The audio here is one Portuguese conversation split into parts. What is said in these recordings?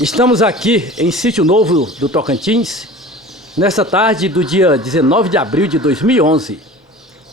Estamos aqui em Sítio Novo do Tocantins, nesta tarde do dia 19 de abril de 2011,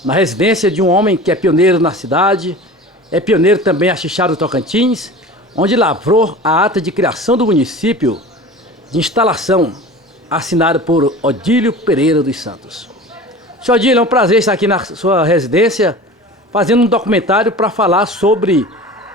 na residência de um homem que é pioneiro na cidade, é pioneiro também a Axixá do Tocantins, onde lavrou a ata de criação do município de instalação, assinado por Odílio Pereira dos Santos. Senhor Odílio, é um prazer estar aqui na sua residência, fazendo um documentário para falar sobre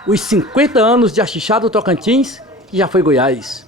os 50 anos de Axixá do Tocantins, que já foi Goiás.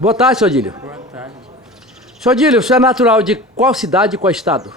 Boa tarde, senhor Odílio. Boa tarde. Senhor Odílio, o senhor é natural de qual cidade e qual estado?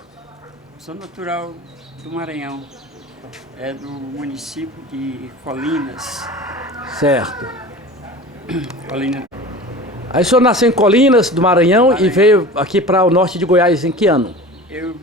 Sou natural do Maranhão, é do município de Colinas. Certo. Colinas. Aí o senhor nasceu em Colinas, do Maranhão, e veio aqui para o norte de Goiás em que ano? Eu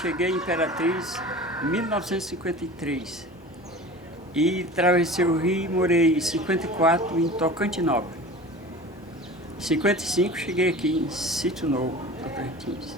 cheguei em Imperatriz em 1953 e atravessei o Rio e morei em 54 em Tocantinópolis. Em 55 cheguei aqui em Sítio Novo, Tocantins,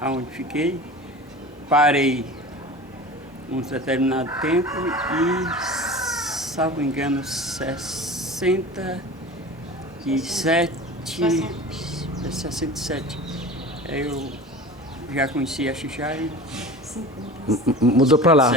aonde fiquei, parei um determinado tempo e, salvo engano, 67, eu já conheci a Axixá e... Mudou para lá.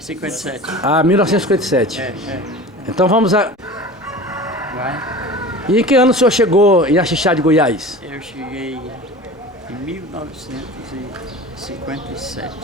57. Ah, 1957. Então vamos a... Vai. E em que ano o senhor chegou em Axixá de Goiás? Eu cheguei em 1957.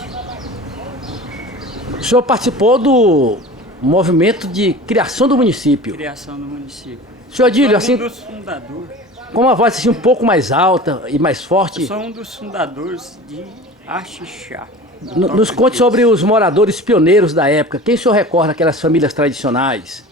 O senhor participou do movimento de criação do município. Criação do município. Senhor Odílio, assim, um dos fundadores. com uma voz assim, um pouco mais alta e mais forte, Eu sou um dos fundadores de Axixá. nos conte sobre os moradores pioneiros da época. Quem o senhor recorda aquelas famílias tradicionais?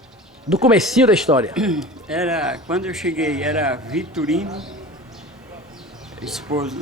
Do comecinho da história. Quando eu cheguei, era Vitorino, esposo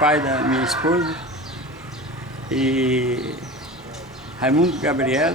pai da minha esposa, e Raimundo Gabriel,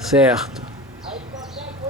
Certo.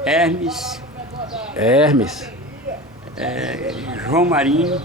Hermes, João Marinho,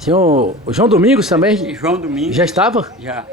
Tinha o João Domingos também. e João Domingos. Já estava? Já.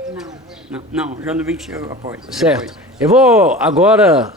Não, João Domingos chegou após. Certo. Depois. Eu vou agora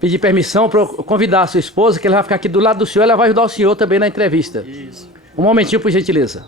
pedir permissão para convidar a sua esposa, que ela vai ficar aqui do lado do senhor, ela vai ajudar o senhor também na entrevista. Isso. Um momentinho, por gentileza.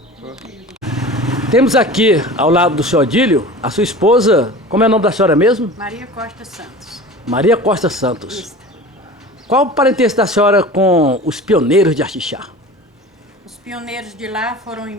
Temos aqui, ao lado do senhor Odílio, a sua esposa, como é o nome da senhora mesmo? Maria Costa Santos. Maria Costa Santos. Isso. Qual o parentesco da senhora com os pioneiros de Axixá? Os pioneiros de lá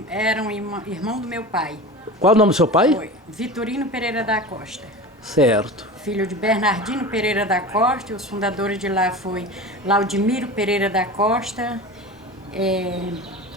eram irmão do meu pai. Qual o nome do seu pai? Foi Vitorino Pereira da Costa. Certo. Filho de Bernardino Pereira da Costa. E os fundadores de lá foi Laudimiro Pereira da Costa,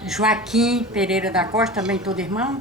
Joaquim Pereira da Costa, também todo irmão.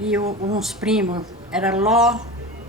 E uns primos, era Ló,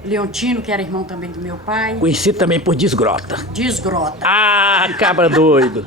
Leontino, que era irmão também do meu pai. Conhecido também por Desgrota. Desgrota. Ah, cabra doido.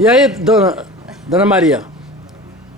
E aí, dona Maria,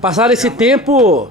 passado esse tempo,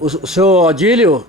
o senhor Odílio,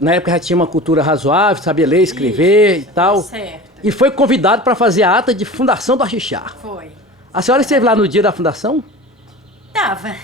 na época já tinha uma cultura razoável, sabia ler, escrever e tal. Certo. E foi convidado para fazer a ata de fundação do Axixá. Foi. A senhora esteve lá no dia da fundação?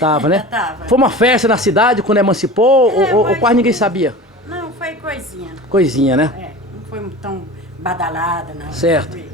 Tava, né? Tava. Foi uma festa na cidade quando emancipou ou mas- quase ninguém sabia? Não, foi coisinha. Coisinha, né? Não foi tão badalada, não. Certo. Foi.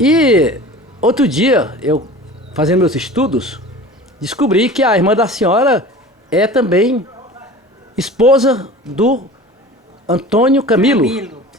E outro dia, eu fazendo meus estudos, descobri que a irmã da senhora é também esposa do Antônio Camilo.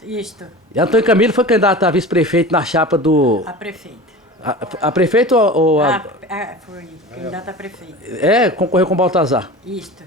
Isto, E Antônio Camilo foi candidato a vice-prefeito na chapa do... a prefeita. A prefeito ou Foi candidata a prefeita. concorreu com Baltazar. Isto,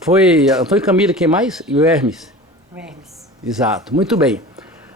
Foi Antônio Camilo, quem mais? E o Hermes. o Hermes. Exato, muito bem.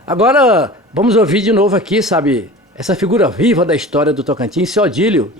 Agora, vamos ouvir de novo aqui, sabe, essa figura viva da história do Tocantins, seu Odílio,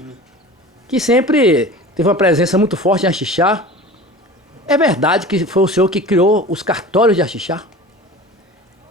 que sempre teve uma presença muito forte em Axixá. É verdade que foi o senhor que criou os cartórios de Axixá?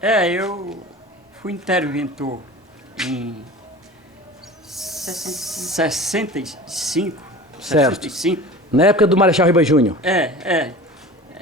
Eu fui interventor em 65. Certo. 65. Na época do Marechal Ribas Júnior.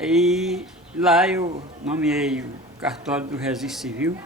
E lá eu nomeei o cartório do Registro Civil.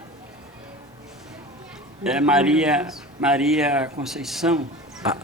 Maria Conceição.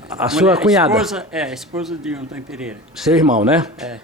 A sua cunhada. Esposa de Antônio Pereira. Seu irmão, né? É.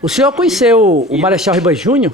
O senhor conheceu o Marechal Ribas Júnior?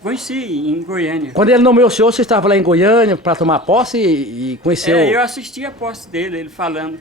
Conheci em Goiânia. Quando ele nomeou o senhor, você estava lá em Goiânia para tomar posse e conheceu... Eu assisti a posse dele, ele falando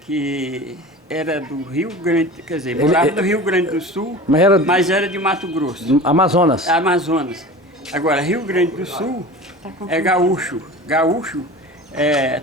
que era do Rio Grande, quer dizer, morava do Rio Grande do Sul, mas era de Mato Grosso. Amazonas. Amazonas. Agora, Rio Grande do Sul é gaúcho. Gaúcho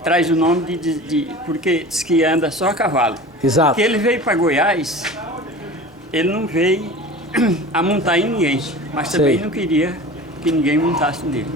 traz o nome porque diz que anda só a cavalo. Exato. Porque ele veio para Goiás, ele não veio a montar em ninguém, mas também não queria que ninguém montasse nele.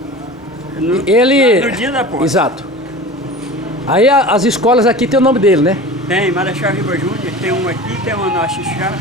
No dia da posse. Exato. Aí as escolas aqui tem o nome dele, né? Tem, Marechal Ribas Júnior, tem um aqui, tem um no Axixá.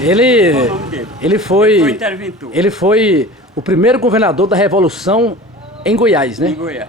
Ele foi interventor. Ele foi o primeiro governador da Revolução em Goiás, né? Em Goiás.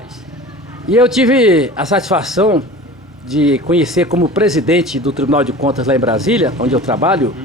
E eu tive a satisfação de conhecer como presidente do Tribunal de Contas lá em Brasília, onde eu trabalho,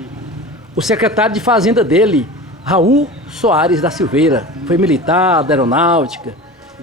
o secretário de Fazenda dele, Raul Soares da Silveira. Foi militar da Aeronáutica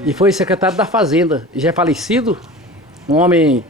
e foi secretário da Fazenda. Já é falecido, um homem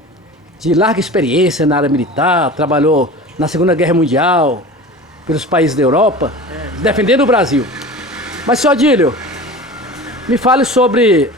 de larga experiência na área militar, trabalhou na Segunda Guerra Mundial, pelos países da Europa, defendendo o Brasil. Mas, senhor Adílio, me fale sobre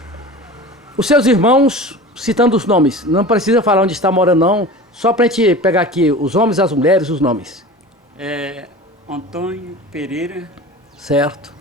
os seus irmãos, citando os nomes. Não precisa falar onde está morando, não. Só para a gente pegar aqui os homens, as mulheres, os nomes. Antônio Pereira. Certo.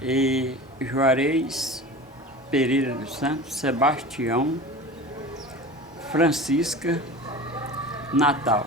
E Juarez Pereira dos Santos, Sebastião, Francisca, Natal.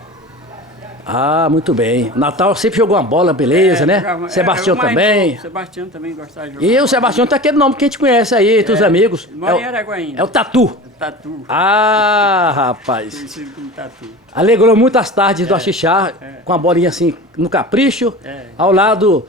Ah, muito bem. Natal sempre jogou uma bola, beleza, né? Sebastião também. Sebastião também gostava de jogar. E o Sebastião tá aquele nome que a gente conhece aí, entre os amigos. Mora em Araguaína. É o Tatu. Tatu. Ah, rapaz. Conhecido como Tatu. Alegrou muitas tardes do Axixá, com a bolinha assim no capricho, ao lado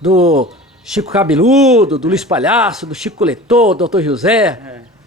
do Chico Cabeludo, do Luiz Palhaço, do Chico Coletor, do Dr. José,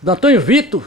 do Antônio Vitor.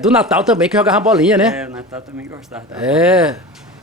Do Natal também, que jogava bolinha, né? O Natal também gostava.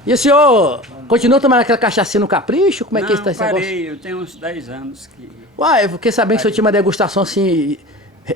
E o senhor continua tomando aquela cachaça no capricho? Como é que está esse negócio? Eu tenho uns 10 anos que... Uai, eu fiquei sabendo que o senhor tinha uma degustação assim,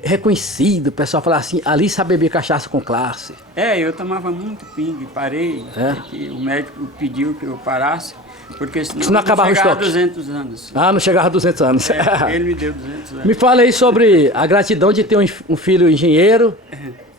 reconhecida, o pessoal falava assim, ali sabe beber cachaça com classe. Eu tomava muito pingue, parei, que o médico pediu que eu parasse, porque senão não acabava chegava o a 200 anos. Ah, não chegava a 200 anos. Ele me deu 200 anos. Me fala aí sobre a gratidão de ter um filho engenheiro,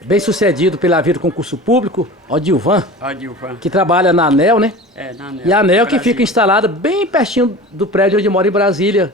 bem sucedido pela vida do concurso público, Odilvan, que trabalha na ANEEL, né? Na ANEEL. E a ANEEL que fica instalada bem pertinho do prédio onde mora em Brasília.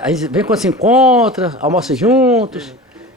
A gente vem quando se encontra, almoça juntos,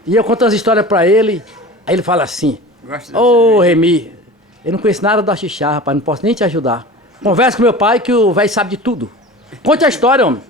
e eu conto as histórias pra ele, aí ele fala assim, Remi, eu não conheço nada do Axixá, rapaz, não posso nem te ajudar. Conversa com meu pai que o velho sabe de tudo. Conte a história, homem.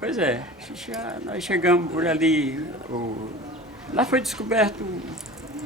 Pois nós chegamos por ali, lá foi descoberto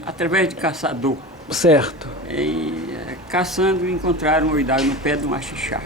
através de caçador. Certo. E caçando encontraram o Idago no pé de um Axixá,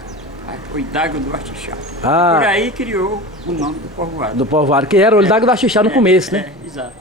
o Idago do Axixá. Por aí criou o nome do povoado. Do povoado, que era o Idago do Axixá no começo, né? Exato.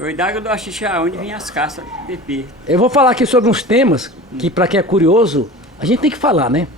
O Idago do Axixá, onde vinha as caças de bebê. Eu vou falar aqui sobre uns temas que, para quem é curioso, a gente tem que falar, né?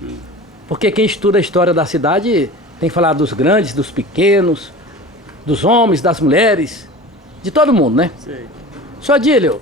Porque quem estuda a história da cidade tem que falar dos grandes, dos pequenos, dos homens, das mulheres, de todo mundo, né? Sei. Senhor Adílio,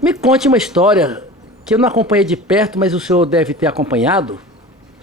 me conte uma história que eu não acompanhei de perto, mas o senhor deve ter acompanhado,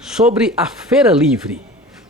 sobre a Feira Livre.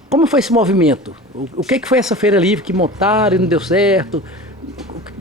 Como foi esse movimento? O que foi essa Feira Livre que montaram e não deu certo?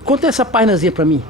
Conta essa páginazinha pra mim.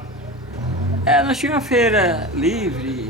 Nós tínhamos uma feira livre,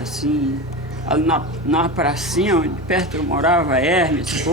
assim, ali na pracinha, onde perto eu morava, Hermes,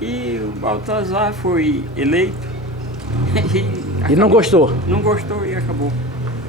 e o Baltazar foi eleito. E não gostou? Não gostou e acabou.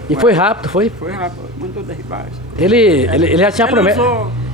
E foi rápido, foi? Foi rápido, mandou derribar. Ele já tinha promessa.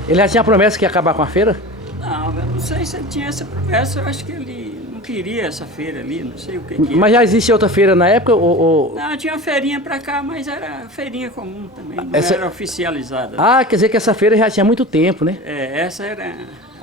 Ele já tinha promessa que ia acabar com a feira? Não, eu não sei se ele tinha essa promessa, eu acho que ele não queria essa feira ali, não sei o que Mas já existe outra feira na época? Não, tinha uma feirinha pra cá, mas era feirinha comum também, não era oficializada. Quer dizer que essa feira já tinha muito tempo, né? Essa era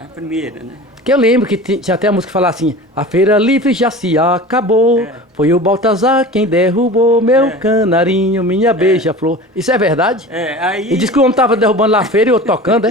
a primeira, né? Que eu lembro que tinha até a música que falava assim, a Feira Livre já se acabou, foi o Baltazar quem derrubou meu canarinho, minha beija-flor. Isso é verdade? Aí... E diz que o homem estava derrubando lá a feira e eu tocando,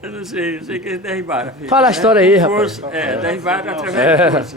Eu não sei que eles derribaram a feira. Fala a história aí, rapaz. Derribaram através da força.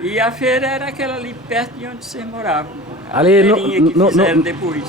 E a feira era aquela ali perto de onde vocês moravam. Ali que fizeram depois.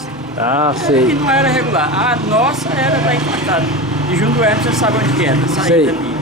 sei. Que não era regular. A nossa era da encostada. de Jundué, você sabe onde que é, da saída Sei. ali.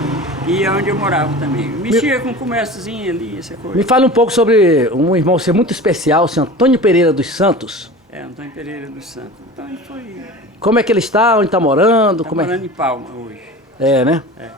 E é onde eu morava também. Mexia com comérciozinho ali, essa coisa. Me fala um pouco sobre um irmão seu muito especial, o senhor Antônio Pereira dos Santos. É, Antônio Pereira dos Santos. Então ele foi... Como é que ele está? Onde está morando? Tá Como morando em Palma hoje. É, né? É.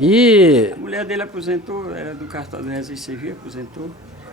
E A mulher dele aposentou, era do cartório do Residencial Civil, aposentou.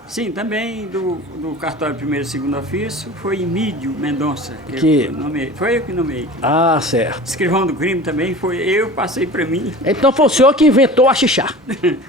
Sim, também do cartório primeiro e segundo ofício, foi Emílio Mendonça. Que- Eu nomeei. Foi eu que nomeei. ah, certo. Escrivão do crime também, foi eu, passei para mim. Então foi o senhor que inventou a xixá.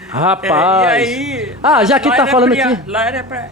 Rapaz. É, e aí, Ah, já que lá tá era falando pra- aqui. Lá era para.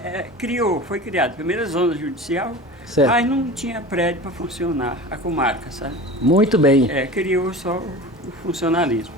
Foi criado, primeira zona judicial, Certo. mas não tinha prédio para funcionar, a comarca, sabe? Muito bem. Criou só o funcionalismo.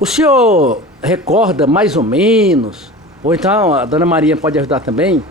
O senhor recorda mais ou menos, ou então a dona Maria pode ajudar também,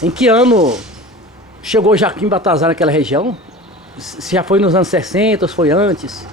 em que ano chegou Joaquim Baltazar naquela região? Se já foi nos anos 60 ou foi antes?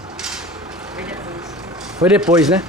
Foi depois, né?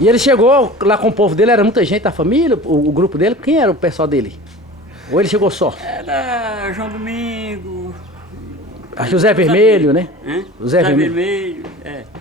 E ele chegou lá com o povo dele, era muita gente, a família, o grupo dele, quem era o pessoal dele? Ou ele chegou só? Era João Domingo. A José Vermelho, né? Hã? José José Vermelho. Vermelho,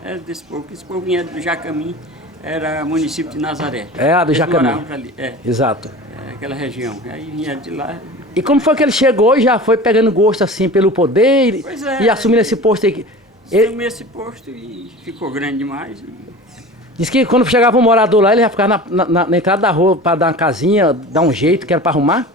era desse povo. Esse povo vinha do Jacamim, era município de Nazaré. É, do Eles Jacamim. moravam pra ali, Exato. aquela região. Aí vinha de lá. E como foi que ele chegou e já foi pegando gosto assim pelo poder Pois é. e assumindo esse posto aí? Ele Assumi esse posto e ficou grande demais. disse que quando chegava um morador lá, ele já ficava na entrada da rua para dar uma casinha, dar um jeito, que era para arrumar.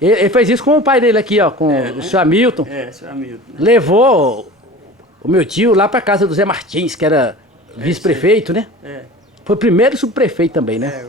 Ele fez isso com o pai dele aqui, ó, com o seu Hamilton. Seu Hamilton. Né? Levou o meu tio lá para casa do Zé Martins, que era vice-prefeito, né? É, Foi o primeiro subprefeito também, né?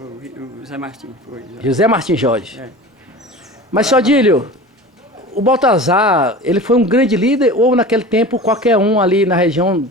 o Zé Martins foi. José Martins Jorge. É. Mas, só Dílio, o Baltazar, ele foi um grande líder ou naquele tempo qualquer um ali na região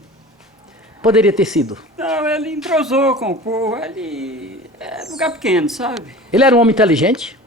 poderia ter sido? Não, ele entrosou com o povo, ele é lugar pequeno, sabe? Ele era um homem inteligente?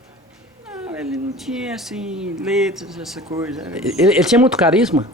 Não, ele não tinha, assim, letras, essa coisa. Ele tinha muito carisma?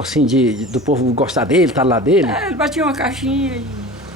Assim, do povo gostar dele, estar lá dele? Ele batia uma caixinha e...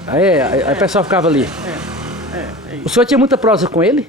Aí o pessoal ficava ali. É O isso. senhor tinha muita prosa com ele?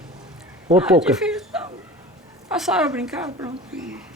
Ou pouca? Difícil, não. Passava a brincar, pronto.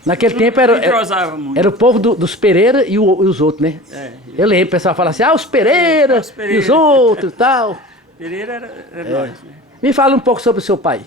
Naquele Não- tempo não entrosava muito. era o povo dos Pereira e os outros, né? Eu lembro, o pessoal falava assim, os Pereira, Os Pereira. e os outros e tal. Pereira era nós, né? Me fala um pouco sobre o seu pai.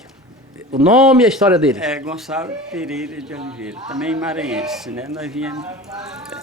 O nome e a história dele. Gonçalo Pereira de Oliveira, também maranhense, né? Nós viemos,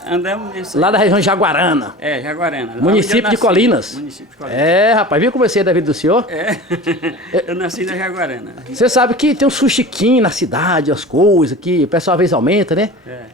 andamos nesse... Lá da região de Jaguarana. Jaguarana. lá Município onde eu de nasci. Colinas. Município de Colinas. Rapaz, viu como eu sei da vida do senhor? Eu nasci na Jaguarana. Você sabe que tem um sustiquinho na cidade, as coisas, que o pessoal às vezes aumenta, né?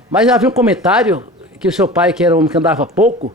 Mas havia um comentário que o seu pai, que era um homem que andava pouco,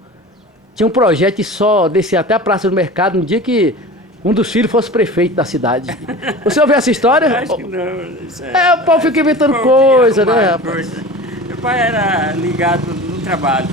tinha um projeto de só descer até a Praça do Mercado no dia que um dos filhos fosse prefeito da cidade. O senhor viu essa história? Acho que não. Isso O povo fica inventando Pô, coisa, que né, arrumado, rapaz? coisa. Meu pai era ligado no trabalho.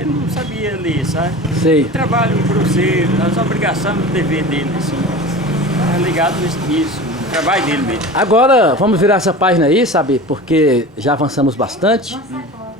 Ele não sabia ler, sabe? Sei. O trabalho grosseiro, as obrigações do dever dele, assim. Era ligado nisso, no trabalho dele mesmo. Agora vamos virar essa página aí, sabe? Porque já avançamos bastante.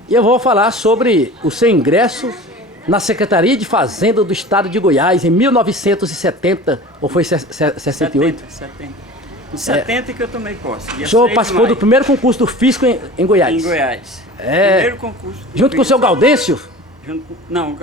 E eu vou falar sobre o seu ingresso na Secretaria de Fazenda do Estado de Goiás em 1970, ou foi 68? 70. Em 70 que eu tomei posse. O senhor participou do primeiro concurso do Fisco em Goiás. Em Goiás. É. Primeiro concurso. Junto com o seu Gaudêncio? Não,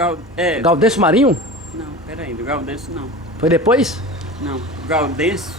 Gaudêncio Marinho? Não, peraí, do Gaudêncio não. Foi depois? Não, o Gaudêncio,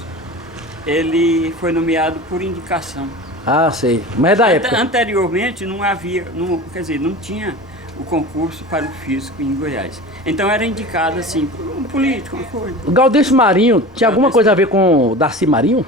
ele foi nomeado por indicação. Ah, sei. Mas é da época. Anteriormente não havia, não tinha o concurso para o Fisco em Goiás. Então era indicado assim, por um político, uma coisa. O Gaudêncio Marinho tinha alguma coisa a ver com o Darcy Marinho?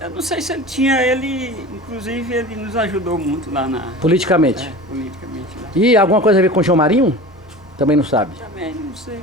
Eu não sei se ele tinha, inclusive ele nos ajudou muito lá Politicamente. politicamente lá. E alguma coisa a ver com o João Marinho? Também não sabe. Também não sei.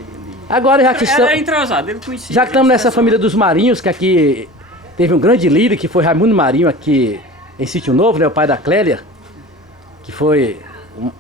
Agora já que Era entrosado, ele conhecia. já que estamos nessa família dos Marinhos, que aqui teve um grande líder, que foi Raimundo Marinho, aqui em Sítio Novo, né? O pai da Clélia, que foi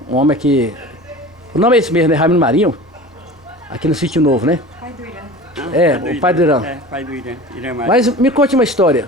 um homem que... O nome é esse mesmo, né? Raimundo Marinho, aqui no Sítio Novo, né? Pai do Irã. O pai do Irã. Pai do Irã. Marinho. Mas me conte uma história.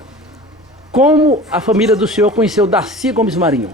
Como a família do senhor conheceu Darcy Gomes Marinho?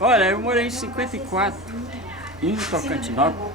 Olha, eu morei em 54, em Tocantinópolis,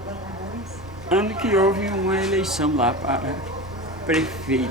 ano que houve uma eleição lá para prefeito,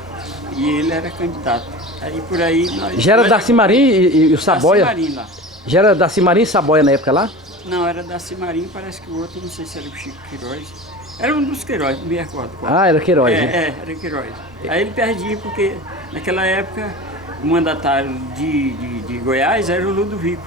e ele era candidato. Aí por aí nós... Já era Darcy Marinho e o Saboia? Darcy Marinho lá. Já era Darcy Marinho e Saboia na época lá? Não, era da Cimarim, parece que o outro, não sei se era o Chico Queiroz. Era um dos Queiroz, não me recordo qual. Ah, era Queiroz, né? Era Queiroz. Aí ele perdia porque, naquela época, o mandatário de Goiás era o Ludovico.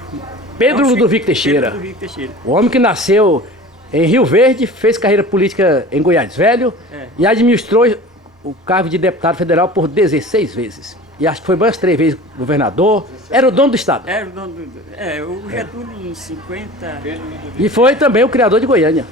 Pedro Ludovico Teixeira. Pedro Ludovico Teixeira. O homem que nasceu em Rio Verde, fez carreira política em Goiás Velho e administrou o cargo de deputado federal por 16 vezes. E acho que foi mais 3 vezes governador. Era o dono do estado. Era o dono do... o Getúlio em 50... E foi também o criador de Goiânia.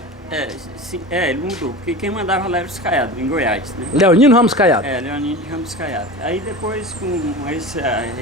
Ele mudou, porque quem mandava lá era os Caiado, em Goiás, né? Leonino Ramos Caiado. Leonino Ramos Caiado. Aí depois,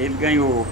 ele ganhou,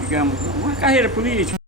digamos, uma carreira política.